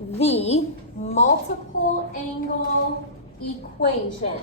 the multiple angle equation.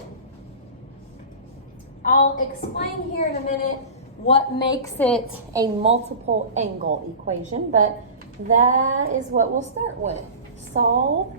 I'll explain here in a minute what makes it a multiple angle equation, but that is what we'll start with. Solve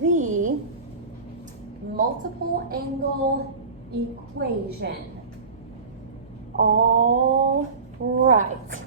the multiple angle equation. All right.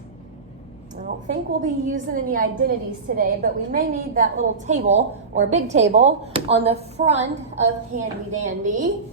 I don't think we'll be using any identities today, but we may need that little table or big table on the front of Handy Dandy.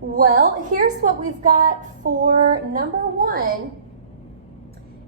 Well, here's what we've got for number 1.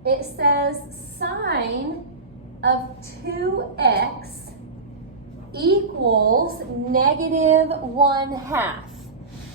It says sine of 2x equals negative 1/2.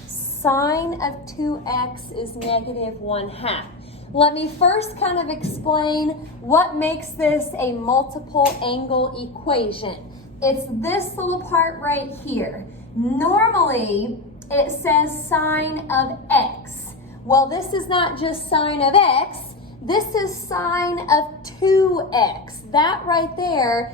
Sine of 2x is negative 1/2. Let me first kind of explain what makes this a multiple angle equation. It's this little part right here. Normally, it says sine of x. Well, this is not just sine of x, this is sine of 2x. That right there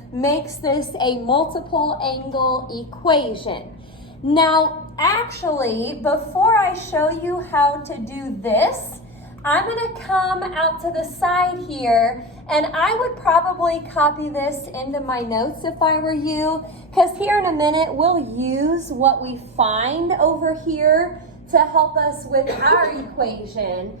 makes this a multiple angle equation. Now, actually, before I show you how to do this, I'm going to come out to the side here, and I would probably copy this into my notes if I were you, because here in a minute we'll use what we find over here to help us with our equation.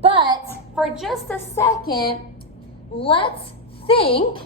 But for just a second, let's think,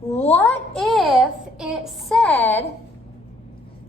what if it said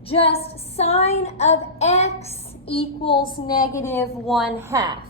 just sine of x equals negative 1/2?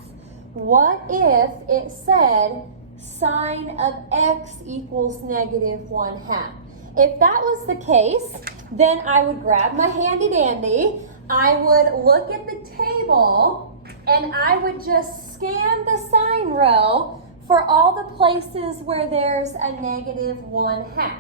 What if it said sine of x equals negative 1/2? If that was the case, then I would grab my handy dandy, I would look at the table, and I would just scan the sine row for all the places where there's a negative 1/2.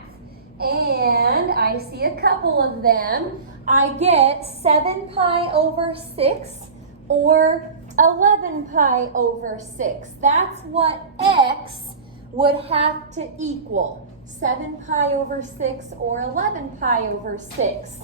And I see a couple of them. I get 7 pi over 6 or 11 pi over 6. That's what x would have to equal. 7 pi over 6 or 11 pi over 6.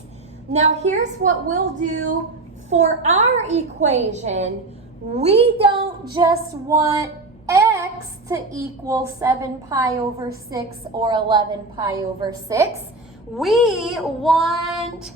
Now here's what we'll do for our equation. We don't just want x to equal 7 pi over 6 or 11 pi over 6. We want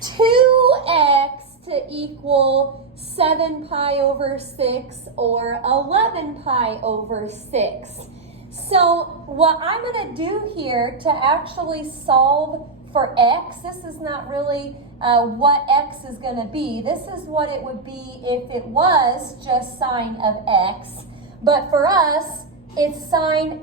2x to equal 7 pi over 6 or 11 pi over 6. So what I'm going to do here to actually solve for x, this is not really what x is going to be. This is what it would be if it was just sine of x. But for us, it's sine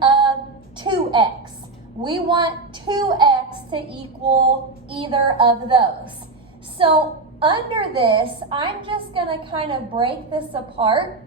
of 2x. We want 2x to equal either of those. So under this, I'm just going to kind of break this apart.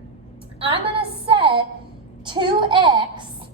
I'm going to set 2x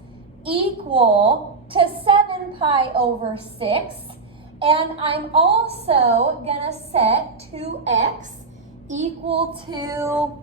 equal to 7 pi over 6. And I'm also going to set 2x equal to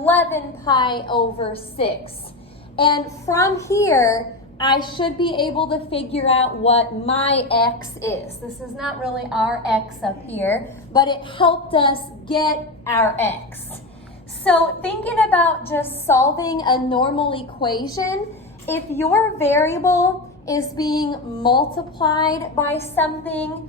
11 pi over 6. And from here, I should be able to figure out what my x is. This is not really our x up here, but it helped us get our x. So thinking about just solving a normal equation, if your variable is being multiplied by something,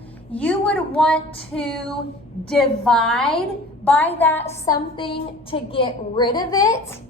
you would want to divide by that something to get rid of it.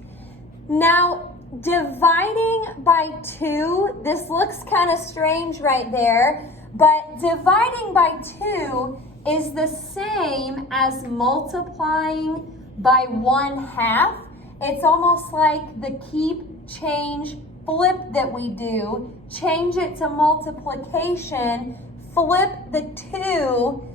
Now, dividing by 2, this looks kind of strange right there, but dividing by 2 is the same as multiplying by 1/2. It's almost like the keep, change, flip that we do. Change it to multiplication, flip the 2,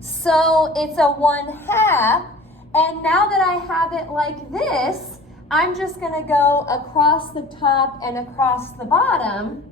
so it's a 1/2. And now that I have it like this, I'm just going to go across the top and across the bottom.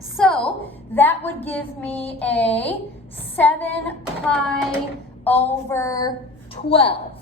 So that would give me a 7 pi over 12.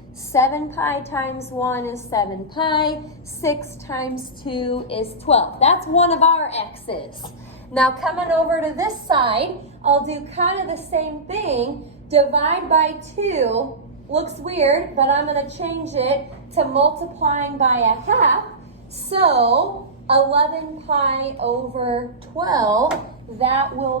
7 pi times 1 is 7 pi. 6 times 2 is 12. That's one of our x's. Now coming over to this side, I'll do kind of the same thing. Divide by 2. Looks weird, but I'm going to change it to multiplying by a half. So 11 pi over 12, that will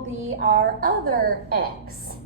be our other x.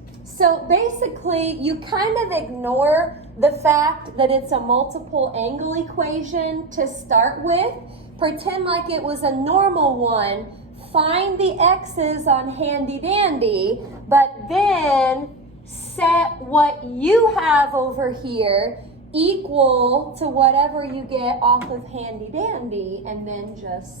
So basically, you kind of ignore the fact that it's a multiple angle equation to start with. Pretend like it was a normal one. Find the x's on handy dandy, but then set what you have over here equal to whatever you get off of handy dandy, and then just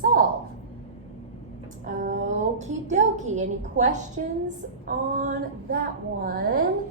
solve. Okie dokie. Any questions on that one?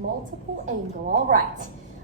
Multiple angle. All right.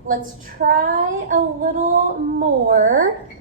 Let's try a little more.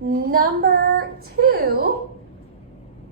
Number 2.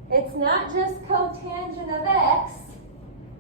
It's not just cotangent of x.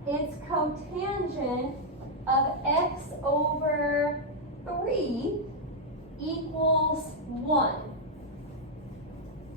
It's cotangent of x over 3 equals 1.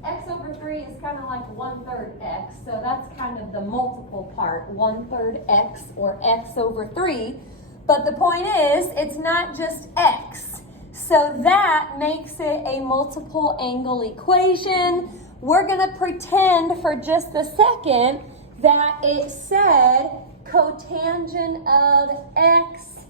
X over 3 is kind of like 1/3 x, so that's kind of the multiple part, 1/3 x or x over 3. But the point is, it's not just x. So that makes it a multiple angle equation. We're going to pretend for just a second that it said cotangent of x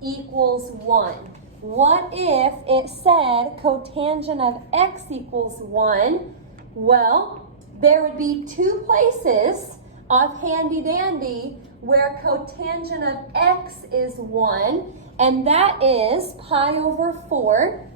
equals 1. What if it said cotangent of x equals 1? Well, there would be 2 places off handy dandy where cotangent of x is 1, and that is pi over 4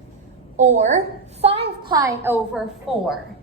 or 5 pi over 4.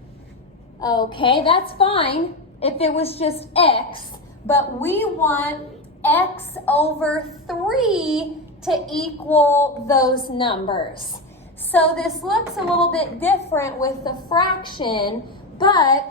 Okay, that's fine if it was just x, but we want x over 3 to equal those numbers. So this looks a little bit different with the fraction, but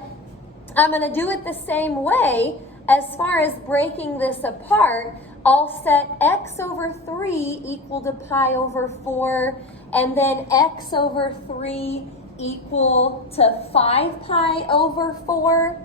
I'm going to do it the same way. As far as breaking this apart, I'll set x over 3 equal to pi over 4, and then x over 3 equal to 5 pi over 4.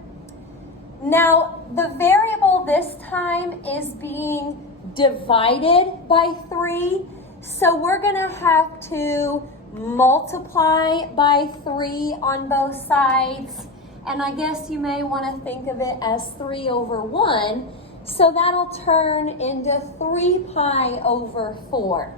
Now, the variable this time is being divided by 3, so we're going to have to multiply by 3 on both sides, and I guess you may want to think of it as 3 over 1, so that'll turn into 3 pi over 4.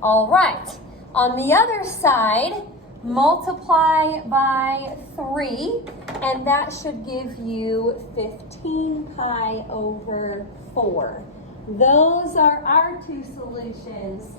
All right, on the other side, multiply by 3, and that should give you 15 pi over 4. Those are our 2 solutions.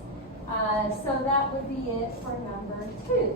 So that would be it for number 2.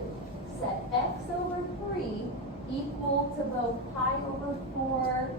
Set x over 3 equal to both pi over 4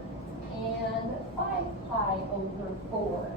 and 5 pi over 4.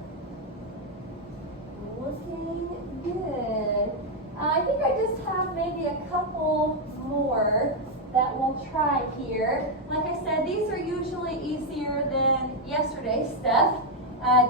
Looking good. I think I just have maybe a couple more that we'll try here. Like I said, these are usually easier than yesterday's stuff,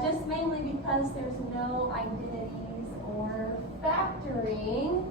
just mainly because there's no identities or factoring.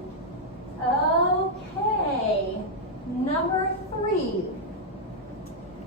Okay, number 3.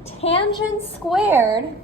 Tangent squared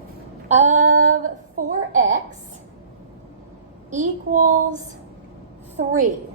of 4x equals 3.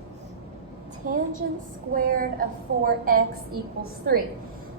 Tangent squared of 4x equals 3.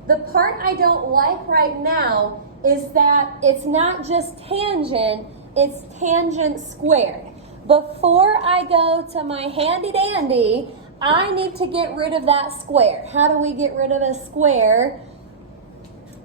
The part I don't like right now is that it's not just tangent, it's tangent squared. Before I go to my handy dandy, I need to get rid of that square. How do we get rid of a square?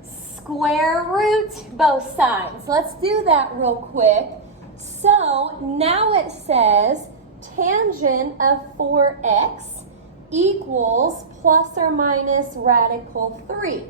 Square root both sides. Let's do that real quick. So now it says tangent of 4x equals plus or minus radical 3.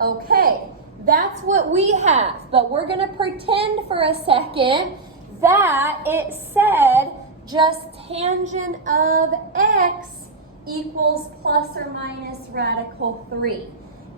Okay, that's what we have, but we're going to pretend for a second that it said just tangent of x equals plus or minus radical 3.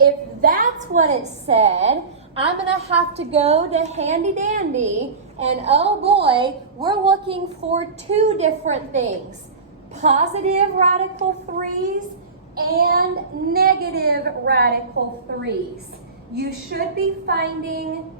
If that's what it said, I'm going to have to go to handy dandy, and oh boy, we're looking for 2 different things. Positive radical 3s and negative radical 3s. You should be finding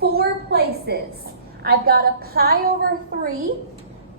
4 places. I've got a pi over 3,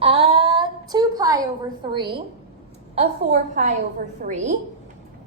a 2 pi over 3, a 4 pi over 3,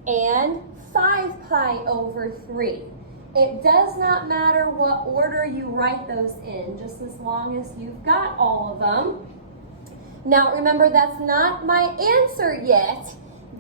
and 5 pi over 3. It does not matter what order you write those in, just as long as you've got all of them. Now remember, that's not my answer yet.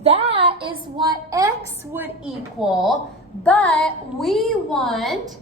That is what x would equal, but we want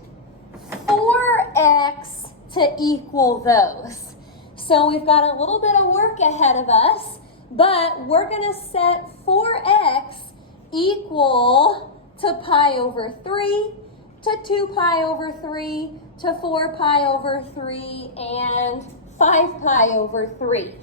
4x to equal those. So we've got a little bit of work ahead of us, but we're going to set 4x equal to pi over 3, to 2 pi over 3, to 4 pi over 3, and 5 pi over 3.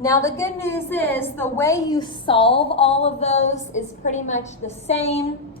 Now the good news is the way you solve all of those is pretty much the same.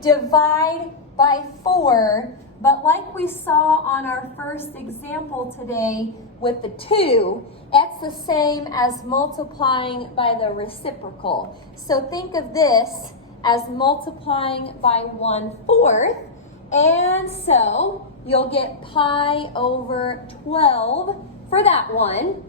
Divide by 4, but like we saw on our first example today with the 2, that's the same as multiplying by the reciprocal. So think of this as multiplying by 1/4, and so you'll get pi over 12 for that one.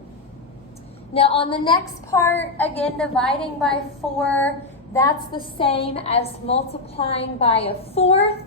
Now on the next part, again, dividing by 4, that's the same as multiplying by 1/4.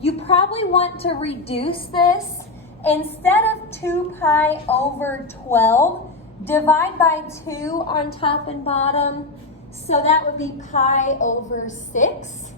You probably want to reduce this. Instead of 2 pi over 12, divide by 2 on top and bottom. So that would be pi over 6.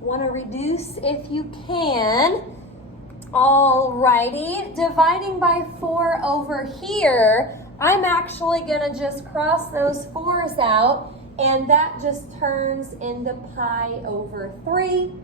Want to reduce if you can. Alrighty, dividing by 4 over here, I'm actually going to just cross those 4's out, and that just turns into pi over 3.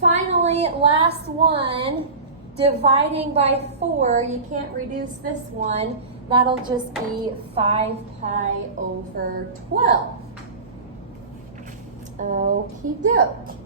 Finally, last one, dividing by 4, you can't reduce this one. That'll just be 5 pi over 12. Okie doke.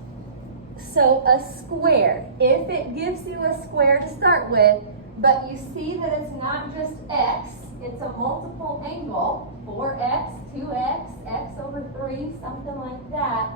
So a square, if it gives you a square to start with, but you see that it's not just x, it's a multiple angle, 4x, 2x, x over 3, something like that.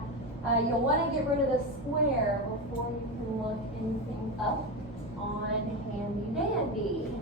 You'll want to get rid of the square before you can look anything up on Handy Dandy.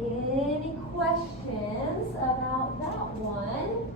Any questions about that one?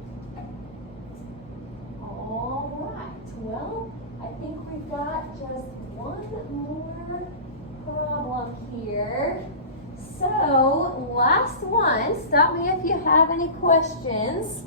All right, well, I think we've got just one more problem here. So, last one, stop me if you have any questions.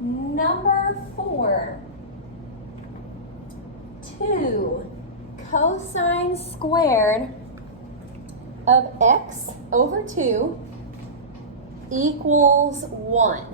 Number 4. 2 cosine squared of x over 2 equals 1.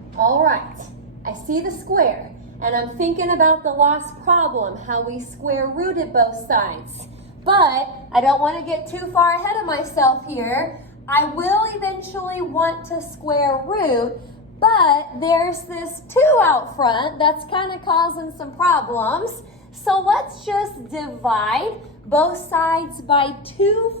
All right, I see the square, and I'm thinking about the last problem, how we square rooted both sides. But I don't want to get too far ahead of myself here. I will eventually want to square root, but there's this 2 out front that's kind of causing some problems. So let's just divide both sides by 2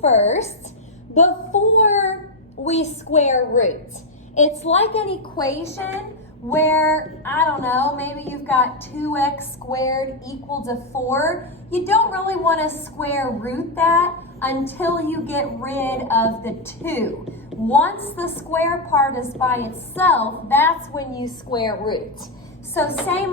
first before we square root. It's like an equation where, I don't know, maybe you've got 2x squared equal to 4. You don't really want to square root that until you get rid of the 2. Once the square part is by itself, that's when you square root. So same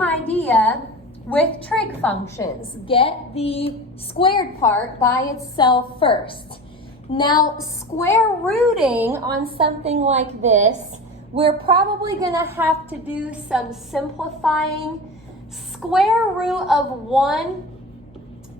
idea with trig functions. Get the squared part by itself first. Now, square rooting on something like this, we're probably going to have to do some simplifying. Square root of 1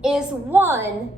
is 1,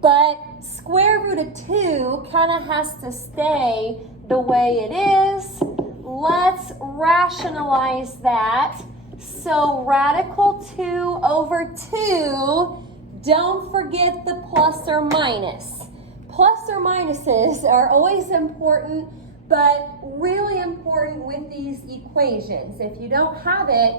but square root of 2 kind of has to stay the way it is. Let's rationalize that. So radical 2 over 2, don't forget the plus or minus. Plus or minuses are always important, but really important with these equations. If you don't have it,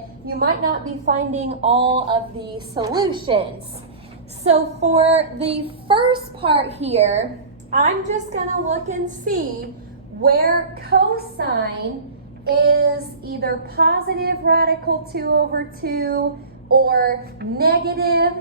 you might not be finding all of the solutions. So for the first part here, I'm just going to look and see where cosine is either positive radical 2 over 2 or negative,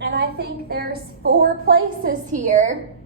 and I think there's 4 places here.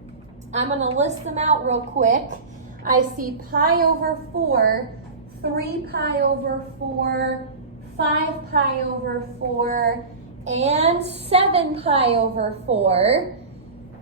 I'm going to list them out real quick. I see pi over 4, 3 pi over 4, 5 pi over 4, and 7 pi over 4.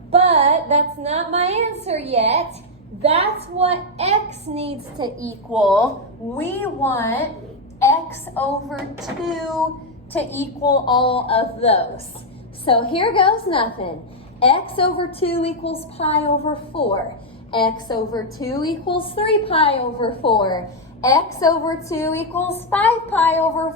But that's not my answer yet. That's what x needs to equal. We want x over 2 to equal all of those. So here goes nothing. X over 2 equals pi over 4. X over 2 equals 3 pi over 4. X over 2 equals 5 pi over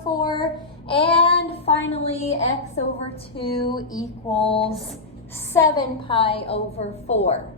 4. And finally, x over 2 equals 7 pi over 4.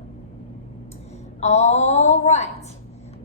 All right,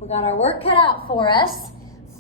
we got our work cut out for us.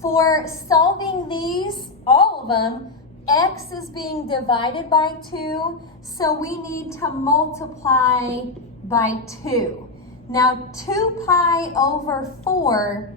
For solving these, all of them, x is being divided by 2, so we need to multiply by 2. Now, 2 pi over 4,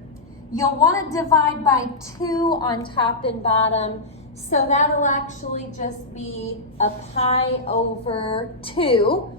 you'll want to divide by 2 on top and bottom, so that'll actually just be a pi over 2.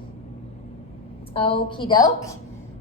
Okie doke.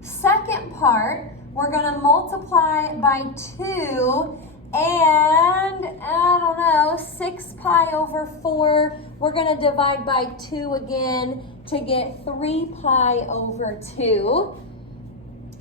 Second part, we're going to multiply by 2, and I don't know, 6 pi over 4, we're going to divide by 2 again to get 3 pi over 2.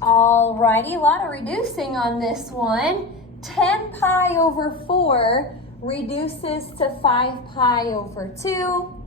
Alrighty, a lot of reducing on this one. 10 pi over 4 reduces to 5 pi over 2.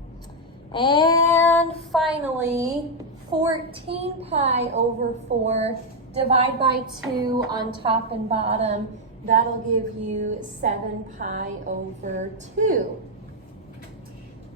And finally, 14 pi over 4, divide by 2 on top and bottom. That'll give you 7 pi over 2.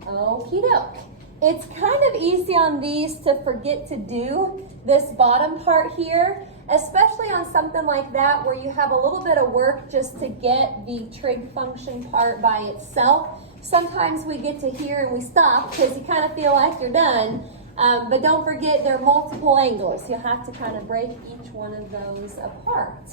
Okie doke. It's kind of easy on these to forget to do this bottom part here, especially on something like that where you have a little bit of work just to get the trig function part by itself. Sometimes we get to here and we stop because you kind of feel like you're done. But don't forget there are multiple angles. You'll have to kind of break each one of those apart.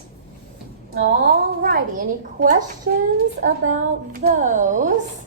Alrighty, any questions about those?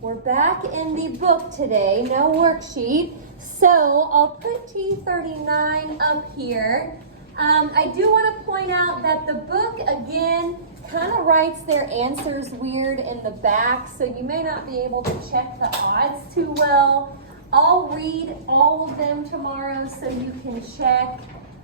We're back in the book today, no worksheet. So I'll put T39 up here. I do want to point out that the book, again, kind of writes their answers weird in the back, so you may not be able to check the odds too well. I'll read all of them tomorrow so you can check,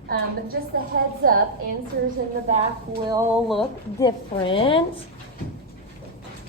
but just a heads up, answers in the back will look different.